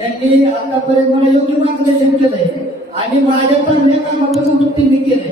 यांनी आतापर्यंत मला योग्य मार्गदर्शन केलंय आणि माझ्या चांगल्या कामाचं कौतुक त्यांनी केलंय.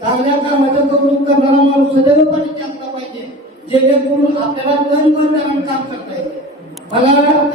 चांगल्या कामाचं कौतुक करणारा माणूस सदैवपणे असला पाहिजे, जेणेकरून आपल्याला तन मन धरून काम करता येते. मला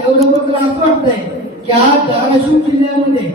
एवढं फक्त असं वाटतंय की आज धाराशिव जिल्ह्यामध्ये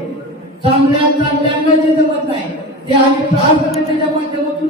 चांगल्यानं जे जमत नाही ते आम्ही प्रहार संघटनेच्या माध्यमातून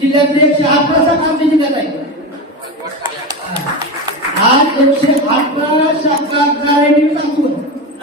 जिल्ह्यातले 118 शाखा आमच्या जिल्ह्यात आहे. आज 118 शाखा कार्यान्वित असून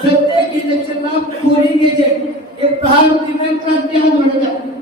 प्रत्येक इलेक्शनला पोलिंग एजंट एक प्रहार दिव्यांग क्रांती आंदोलन आहे.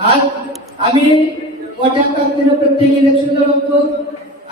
आज आम्ही मोठ्या ताकदीनं प्रत्येक इलेक्शन लढवतो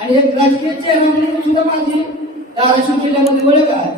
आणि एक राजकीय चेहरा म्हणून सुद्धा माझी धाराशिव जिल्ह्यामध्ये ओळख आहे.